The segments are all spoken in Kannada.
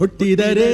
ಹುಟ್ಟಿದರೆ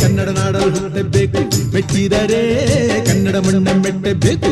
ಕನ್ನಡ ನಾಡಲು ಹುಟ್ಟಬೇಕು, ಮೆಚ್ಚಿದರೆ ಕನ್ನಡ ಮಣ್ಣ ಮೆಟ್ಟಬೇಕು.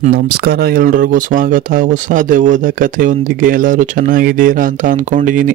ನಮಸ್ಕಾರ, ಎಲ್ರಿಗೂ ಸ್ವಾಗತ. ಹೊಸ ದೆವ್ವದ ಕಥೆಯೊಂದಿಗೆ ಎಲ್ಲರೂ ಚೆನ್ನಾಗಿದ್ದೀರಾ ಅಂತ ಅಂದ್ಕೊಂಡಿದ್ದೀನಿ.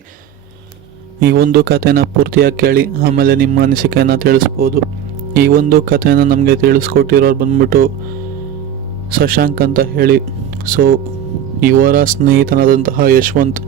ಈ ಒಂದು ಕಥೆನ ಪೂರ್ತಿಯಾಗಿ ಕೇಳಿ ಆಮೇಲೆ ನಿಮ್ಮ ಅನಿಸಿಕೆಯನ್ನು ತಿಳಿಸ್ಬೋದು. ಈ ಒಂದು ಕಥೆನ ನಮಗೆ ತಿಳಿಸ್ಕೊಟ್ಟಿರೋರು ಬಂದ್ಬಿಟ್ಟು ಶಶಾಂಕ್ ಅಂತ ಹೇಳಿ. ಸೊ ಇವರ ಸ್ನೇಹಿತನಾದಂತಹ ಯಶವಂತ್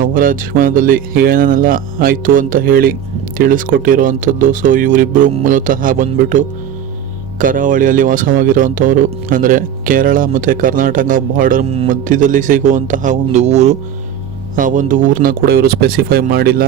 ಅವರ ಜೀವನದಲ್ಲಿ ಏನೇನೆಲ್ಲ ಆಯಿತು ಅಂತ ಹೇಳಿ ತಿಳಿಸ್ಕೊಟ್ಟಿರುವಂಥದ್ದು. ಸೊ ಇವರಿಬ್ಬರು ಮೂಲತಃ ಬಂದ್ಬಿಟ್ಟು ಕರಾವಳಿಯಲ್ಲಿ ವಾಸವಾಗಿರುವಂಥವ್ರು, ಅಂದರೆ ಕೇರಳ ಮತ್ತು ಕರ್ನಾಟಕ ಬಾರ್ಡರ್ ಮಧ್ಯದಲ್ಲಿ ಸಿಗುವಂತಹ ಒಂದು ಊರು. ಆ ಒಂದು ಊರನ್ನ ಕೂಡ ಇವರು ಸ್ಪೆಸಿಫೈ ಮಾಡಿಲ್ಲ,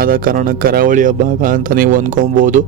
ಆದ ಕಾರಣ ಕರಾವಳಿಯ ಭಾಗ ಅಂತ ನೀವು ಅಂದ್ಕೊಬೋದು.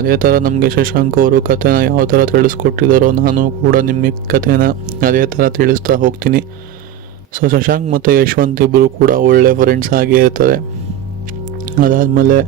ಅದೇ ಥರ ನಮಗೆ ಶಶಾಂಕ್ ಅವರು ಕಥೆನ ಯಾವ ಥರ ತಿಳಿಸ್ಕೊಟ್ಟಿದ್ದಾರೋ ನಾನು ಕೂಡ ನಿಮಗೆ ಕಥೆನ ಅದೇ ಥರ ತಿಳಿಸ್ತಾ ಹೋಗ್ತೀನಿ. ಸೊ ಶಶಾಂಕ್ ಮತ್ತು ಯಶವಂತ್ ಇಬ್ಬರು ಕೂಡ ಒಳ್ಳೆ ಫ್ರೆಂಡ್ಸ್ ಆಗಿ ಇರ್ತಾರೆ. ಅದಾದಮೇಲೆ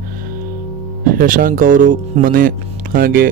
ಶಶಾಂಕ್ ಅವರು ಮನೆ ಹಾಗೆ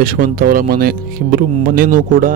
ಯಶವಂತ್ ಅವರ ಮನೆ, ಇಬ್ಬರು ಮನೆಯೂ ಕೂಡ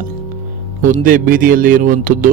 ಒಂದೇ ಬೀದಿಯಲ್ಲಿ ಇರುವಂಥದ್ದು.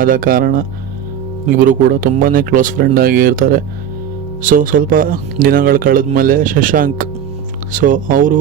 ಆದ ಕಾರಣ ಇಬ್ಬರು ಕೂಡ ತುಂಬಾ ಕ್ಲೋಸ್ ಫ್ರೆಂಡ್ ಆಗಿ ಇರ್ತಾರೆ. ಸೊ ಸ್ವಲ್ಪ ದಿನಗಳು ಕಳೆದ ಮೇಲೆ ಶಶಾಂಕ್ ಅವರು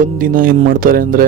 ಒಂದಿನ ಏನು ಮಾಡ್ತಾರೆ ಅಂದರೆ,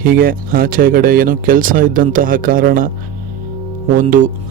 ಹೀಗೆ ಆಚೆಗಡೆ ಏನೋ ಕೆಲಸ ಇದ್ದಂತಹ ಕಾರಣ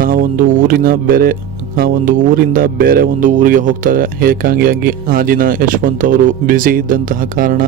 ಆ ಒಂದು ಊರಿಂದ ಬೇರೆ ಒಂದು ಊರಿಗೆ ಹೋಗ್ತಾರೆ ಏಕಾಂಗಿಯಾಗಿ. ಆ ದಿನ ಯಶವಂತ್ ಅವರು ಬ್ಯುಸಿ ಇದ್ದಂತಹ ಕಾರಣ,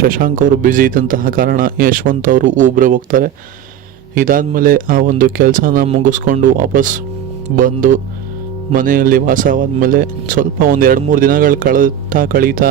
ಶಶಾಂಕ್ ಅವರು ಬ್ಯುಸಿ ಇದ್ದಂತಹ ಕಾರಣ ಯಶವಂತ್ ಅವರು ಒಬ್ಬರೇ ಹೋಗ್ತಾರೆ. ಇದಾದಮೇಲೆ ಆ ಒಂದು ಕೆಲಸನ ಮುಗಿಸ್ಕೊಂಡು ವಾಪಸ್ ಬಂದು ಮನೆಯಲ್ಲಿ ವಾಸವಾದಮೇಲೆ ಸ್ವಲ್ಪ ಒಂದು 2-3 ದಿನಗಳು ಕಳೀತಾ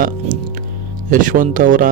ಯಶವಂತ್ ಅವರ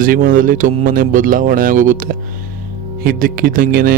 ಜೀವನದಲ್ಲಿ ತುಂಬಾ ಬದಲಾವಣೆ ಆಗೋಗುತ್ತೆ. ಇದ್ದಕ್ಕಿದ್ದಂಗೆ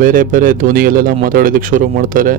ಬೇರೆ ಬೇರೆ ಧ್ವನಿಗಳೆಲ್ಲ ಮಾತಾಡೋದಕ್ಕೆ ಶುರು ಮಾಡ್ತಾರೆ.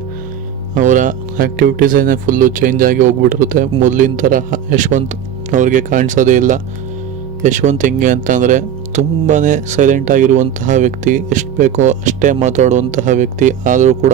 ಅವರ ಆ್ಯಕ್ಟಿವಿಟೀಸೇನೆ ಫುಲ್ಲು ಚೇಂಜ್ ಆಗಿ ಹೋಗ್ಬಿಟ್ಟಿರುತ್ತೆ. ಮೊದಲಿನ ಥರ ಯಶವಂತ್ ಅವ್ರಿಗೆ ಕಾಣಿಸೋದೇ ಇಲ್ಲ. ಯಶವಂತ್ ಹೆಂಗೆ ಅಂತಂದರೆ ತುಂಬಾ ಸೈಲೆಂಟ್ ಆಗಿರುವಂತಹ ವ್ಯಕ್ತಿ, ಎಷ್ಟು ಬೇಕೋ ಅಷ್ಟೇ ಮಾತಾಡುವಂತಹ ವ್ಯಕ್ತಿ. ಆದರೂ ಕೂಡ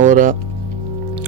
ಅವರ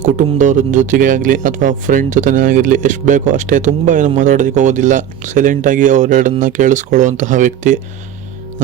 ಕುಟುಂಬದವ್ರ ಜೊತೆಗೆ ಆಗಲಿ ಅಥವಾ ಫ್ರೆಂಡ್ ಜೊತೆನೇ ಆಗಿರಲಿ ಎಷ್ಟು ಬೇಕೋ ಅಷ್ಟೇ, ತುಂಬ ಏನು ಮಾತಾಡೋದಕ್ಕೆ ಹೋಗೋದಿಲ್ಲ. ಸೈಲೆಂಟಾಗಿ ಅವರೆರಡನ್ನ ಕೇಳಿಸ್ಕೊಳ್ಳುವಂತಹ ವ್ಯಕ್ತಿ.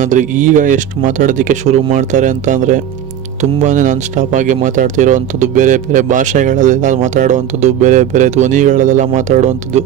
ಆದರೆ ಈಗ ಎಷ್ಟು ಮಾತಾಡೋದಕ್ಕೆ ಶುರು ಮಾಡ್ತಾರೆ ಅಂತ ಅಂದರೆ ತುಂಬಾ ನಾನ್ ಸ್ಟಾಪ್ ಆಗಿ ಮಾತಾಡ್ತಿರೋ ಅಂಥದ್ದು, ಬೇರೆ ಬೇರೆ ಭಾಷೆಗಳಲ್ಲೆಲ್ಲ ಮಾತಾಡುವಂಥದ್ದು, ಬೇರೆ ಬೇರೆ ಧ್ವನಿಗಳಲ್ಲೆಲ್ಲ ಮಾತಾಡುವಂಥದ್ದು.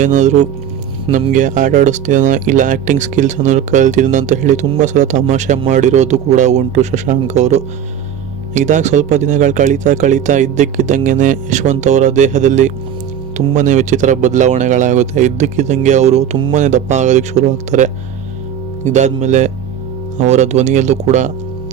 ಏನಾದರೂ ನಮಗೆ ಆಟಾಡಿಸ್ತೀನ ಇಲ್ಲ ಆ್ಯಕ್ಟಿಂಗ್ ಸ್ಕಿಲ್ಸ್ ಅನ್ನೋರು ಕಲ್ತಿದ್ದ ಅಂತ ಹೇಳಿ ತುಂಬ ಸಲ ತಮಾಷೆ ಮಾಡಿರೋದು ಕೂಡ ಉಂಟು ಶಶಾಂಕ್ ಅವರು. ಇದಾಗ ಸ್ವಲ್ಪ ದಿನಗಳು ಕಳೀತಾ ಇದ್ದಕ್ಕಿದ್ದಂಗೆ ಯಶವಂತ್ ಅವರ ದೇಹದಲ್ಲಿ ತುಂಬಾ ವಿಚಿತ್ರ ಬದಲಾವಣೆಗಳಾಗುತ್ತೆ. ಇದ್ದಕ್ಕಿದ್ದಂಗೆ ಅವರು ತುಂಬಾ ದಪ್ಪ ಆಗೋದಕ್ಕೆ ಶುರು ಆಗ್ತಾರೆ. ಇದಾದಮೇಲೆ ಅವರ ಧ್ವನಿಯಲ್ಲೂ ಕೂಡ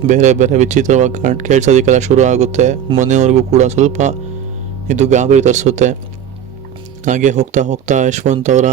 ಬೇರೆ ಬೇರೆ ವಿಚಿತ್ರವಾಗಿ ಕೇಳಿಸೋದಕ್ಕೆಲ್ಲ ಶುರು ಆಗುತ್ತೆ. ಮನೆಯವ್ರಿಗೂ ಕೂಡ ಸ್ವಲ್ಪ ಇದು ಗಾಬರಿ ತರಿಸುತ್ತೆ. ಹಾಗೆ ಹೋಗ್ತಾ ಯಶವಂತ್ ಅವರ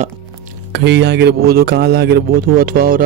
ಕೈ ಆಗಿರ್ಬೋದು, ಕಾಲಾಗಿರ್ಬೋದು ಅಥವಾ ಅವರ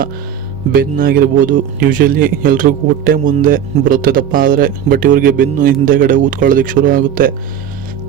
ಬೆನ್ನಾಗಿರ್ಬೋದು, ಯೂಶಲಿ ಎಲ್ರಿಗೂ ಹೊಟ್ಟೆ ಮುಂದೆ ಬರುತ್ತೆ ದಪ್ಪ ಆದರೆ, ಬಟ್ ಇವ್ರಿಗೆ ಬೆನ್ನು ಹಿಂದೆಗಡೆ ಊದ್ಕೊಳ್ಳೋದಕ್ಕೆ ಶುರು ಆಗುತ್ತೆ.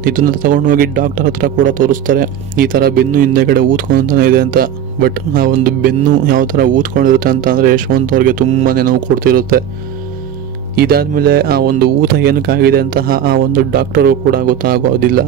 ಇದನ್ನು ತಗೊಂಡೋಗಿ ಡಾಕ್ಟರ್ ಹತ್ರ ಕೂಡ ತೋರಿಸ್ತಾರೆ, ಈ ಥರ ಬೆನ್ನು ಹಿಂದೆಗಡೆ ಊದ್ಕೊಂತಾನೆ ಇದೆ ಅಂತ. ಬಟ್ ಆ ಒಂದು ಬೆನ್ನು ಯಾವ ಥರ ಊದ್ಕೊಂಡಿರುತ್ತೆ ಅಂತ ಅಂದರೆ ಯಶವಂತ್ ಅವ್ರಿಗೆ ತುಂಬಾ ನೋವು ಕೊಡ್ತಿರುತ್ತೆ. ಇದಾದಮೇಲೆ ಆ ಒಂದು ಊತ ಏನಕ್ಕಾಗಿದೆ ಅಂತಹ ಆ ಒಂದು ಡಾಕ್ಟರು ಕೂಡ ಗೊತ್ತಾಗೋದಿಲ್ಲ.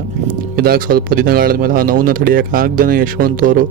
ಇದಾಗ ಸ್ವಲ್ಪ ದಿನಗಳ ಮೇಲೆ ಆ ನೋವನ್ನು ತಡೆಯೋಕ್ಕಾಗ್ದೇ ಯಶವಂತ್ ಅವರು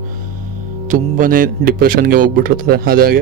ತುಂಬಾ ಡಿಪ್ರೆಷನ್ಗೆ ಹೋಗ್ಬಿಟ್ಟಿರ್ತಾರೆ. ಹಾಗಾಗಿ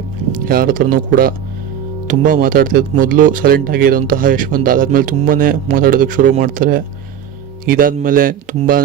ಯಾರ ಹತ್ರನೂ ಕೂಡ ತುಂಬ ಮಾತಾಡ್ತಿರ್ತಾರೆ. ಮೊದಲು ಸೈಲೆಂಟಾಗಿ ಇರೋಂತಹ ಯಶವಂತ್ ಅದಾದಮೇಲೆ ತುಂಬಾ ಮಾತಾಡೋದಕ್ಕೆ ಶುರು ಮಾಡ್ತಾರೆ. ಇದಾದಮೇಲೆ ತುಂಬಾ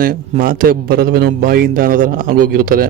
ಮಾತೆ ಬರೋದೇನೋ ಬಾಯಿಯಿಂದ ಅನ್ನೋ ಥರ ಆಗೋಗಿರ್ತಾರೆ.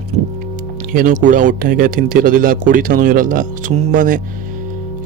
ಏನೂ ಕೂಡ ಹೊಟ್ಟೆಗೆ ತಿಂತಿರೋದಿಲ್ಲ, ಕುಡಿತಾನೂ ಇರಲ್ಲ, ತುಂಬಾ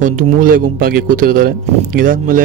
ಒಂದು ಮೂಲೆ ಗುಂಪಾಗಿ ಕೂತಿರ್ತಾರೆ. ಇದಾದಮೇಲೆ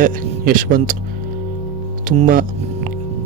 ಯಶವಂತ್ ತುಂಬ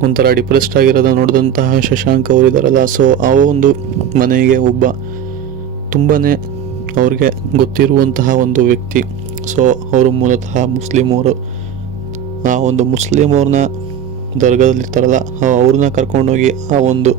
ಒಂಥರ ಡಿಪ್ರೆಸ್ಡ್ ಆಗಿರೋದನ್ನ ನೋಡಿದಂತಹ ಶಶಾಂಕ್ ಅವರು ಇದ್ದಾರಲ್ಲ, ಸೊ ಆ ಒಂದು ಮನೆಗೆ ಒಬ್ಬ ತುಂಬಾ ಅವ್ರಿಗೆ ಗೊತ್ತಿರುವಂತಹ ಒಂದು ವ್ಯಕ್ತಿ. ಸೊ ಅವರು ಮೂಲತಃ ಮುಸ್ಲಿಮವರು. ಆ ಒಂದು ಮುಸ್ಲಿಮವ್ರನ್ನ ದರ್ಗಾದಲ್ಲಿರ್ತಾರಲ್ಲ, ಅವ್ರನ್ನ ಕರ್ಕೊಂಡೋಗಿ ಆ ಒಂದು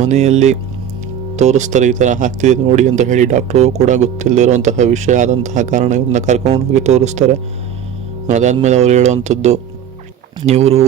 ಮನೆಯಲ್ಲಿ ತೋರಿಸ್ತಾರೆ. ಈ ಥರ ಆಗ್ತಿದೆ ನೋಡಿ ಅಂತ ಹೇಳಿ ಡಾಕ್ಟ್ರು ಕೂಡ ಗೊತ್ತಿಲ್ಲದಿರುವಂತಹ ವಿಷಯ ಆದಂತಹ ಕಾರಣ ಇವ್ರನ್ನ ಕರ್ಕೊಂಡೋಗಿ ತೋರಿಸ್ತಾರೆ. ಅದಾದಮೇಲೆ ಅವ್ರು ಹೇಳುವಂಥದ್ದು, ಇವರು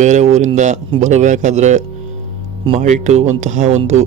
ಬೇರೆ ಊರಿಂದ ಬರಬೇಕಾದ್ರೆ ಮಾಡಿಟ್ಟಿರುವಂತಹ ಒಂದು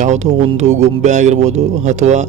ಯಾವುದೋ ಒಂದು ಗೊಂಬೆ ಆಗಿರ್ಬೋದು ಅಥವಾ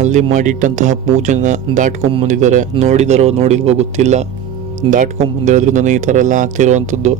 ಅಲ್ಲಿ ಮಾಡಿಟ್ಟಂತಹ ಪೂಜೆನ ದಾಟ್ಕೊಂಡ್ಬಂದಿದ್ದಾರೆ. ನೋಡಿಲ್ವೋ ಗೊತ್ತಿಲ್ಲ, ದಾಟ್ಕೊಂಡ್ಬಂದಿರೋದ್ರಿಂದ ಈ ಥರ ಎಲ್ಲ ಆಗ್ತಿರುವಂಥದ್ದು.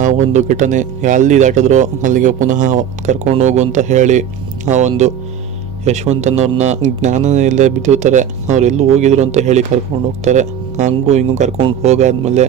ಆ ಒಂದು ಘಟನೆ ಎಲ್ಲಿ ದಾಟಿದ್ರೋ ಅಲ್ಲಿಗೆ ಪುನಃ ಕರ್ಕೊಂಡು ಹೋಗು ಅಂತ ಹೇಳಿ ಆ ಒಂದು ಯಶವಂತನವ್ರನ್ನ ಜ್ಞಾನನೇ ಇಲ್ಲದೆ ಬಿದ್ದಿರ್ತಾರೆ. ಅವರೆಲ್ಲೂ ಹೋಗಿದ್ರು ಅಂತ ಹೇಳಿ ಕರ್ಕೊಂಡು ಹೋಗ್ತಾರೆ. ಹಂಗೂ ಹಿಂಗೂ ಕರ್ಕೊಂಡು ಹೋಗಾದ್ಮೇಲೆ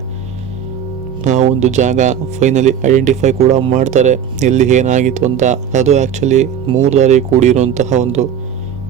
ಆ ಒಂದು ಜಾಗ ಫೈನಲಿ ಐಡೆಂಟಿಫೈ ಕೂಡ ಮಾಡ್ತಾರೆ ಎಲ್ಲಿ ಏನಾಗಿತ್ತು ಅಂತ. ಅದು ಆ್ಯಕ್ಚುಲಿ 3 ದಾರಿ ಕೂಡಿರುವಂತಹ ಒಂದು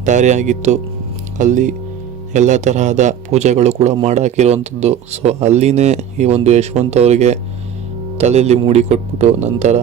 ದಾರಿ ಆಗಿತ್ತು. ಅಲ್ಲಿ ಎಲ್ಲ ತರಹದ ಪೂಜೆಗಳು ಕೂಡ ಮಾಡಾಕಿರುವಂಥದ್ದು. ಸೊ ಅಲ್ಲಿನೇ ಈ ಒಂದು ಯಶವಂತ್ ಅವರಿಗೆ ತಲೆಯಲ್ಲಿ ಮೂಡಿ ಕೊಟ್ಬಿಟ್ಟು ನಂತರ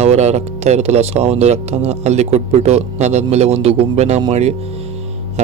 ಅವರ ರಕ್ತ ಇರುತ್ತಲ್ಲ, ಸೊ ಆ ಒಂದು ರಕ್ತನ ಅಲ್ಲಿ ಕೊಟ್ಬಿಟ್ಟು ಅದಾದಮೇಲೆ ಒಂದು ಗೊಂಬೆನ ಮಾಡಿ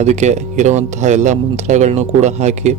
ಅದಕ್ಕೆ ಇರುವಂತಹ ಎಲ್ಲ ಮಂತ್ರಗಳನ್ನು ಕೂಡ ಹಾಕಿ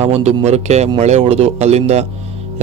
ಆ ಒಂದು ಮರಕ್ಕೆ ಮಳೆ ಹೊಡೆದು ಅಲ್ಲಿಂದ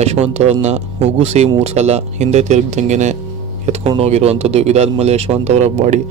ಯಶವಂತ್ ಅವ್ರನ್ನ ಉಗುಸಿ 3 ಸಲ ಹಿಂದೆ ತಿರುಗ್ದಂಗೆ ಎತ್ಕೊಂಡು ಹೋಗಿರುವಂಥದ್ದು. ಇದಾದಮೇಲೆ ಯಶವಂತ್ ಅವರ ಬಾಡಿ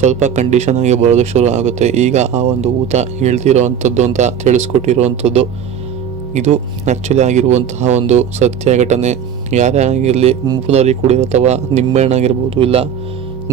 ಸ್ವಲ್ಪ ಕಂಡೀಷನ್ ಆಗಿ ಬರೋದಕ್ಕೆ ಶುರು ಆಗುತ್ತೆ. ಈಗ ಆ ಒಂದು ಊತ ಹೇಳ್ತಿರೋವಂಥದ್ದು ಅಂತ ತಿಳಿಸ್ಕೊಟ್ಟಿರುವಂಥದ್ದು. ಇದು ಆ್ಯಕ್ಚುಲಿ ಆಗಿರುವಂತಹ ಒಂದು ಸತ್ಯ ಘಟನೆ. ಯಾರೇ ಆಗಿರಲಿ, ಮೂಪದಾರಿ ಕುಡಿರೋ ಅಥವಾ ನಿಂಬೆಹಣ್ಣಾಗಿರ್ಬೋದು ಇಲ್ಲ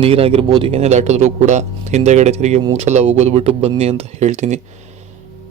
ನೀರಾಗಿರ್ಬೋದು, ಏನೇ ದಾಟಿದ್ರೂ ಕೂಡ ಹಿಂದೆಗಡೆ ತಿರುಗಿ 3 ಸಲ ಉಗಿದ್ಬಿಟ್ಟು ಬನ್ನಿ ಅಂತ ಹೇಳ್ತೀನಿ.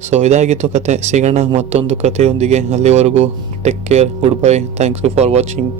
ಸೊ ಇದಾಗಿತ್ತು ಕತೆ. ಸಿಗೋಣ ಮತ್ತೊಂದು ಕಥೆಯೊಂದಿಗೆ. ಅಲ್ಲಿವರೆಗೂ take care, good bye, thanks for watching.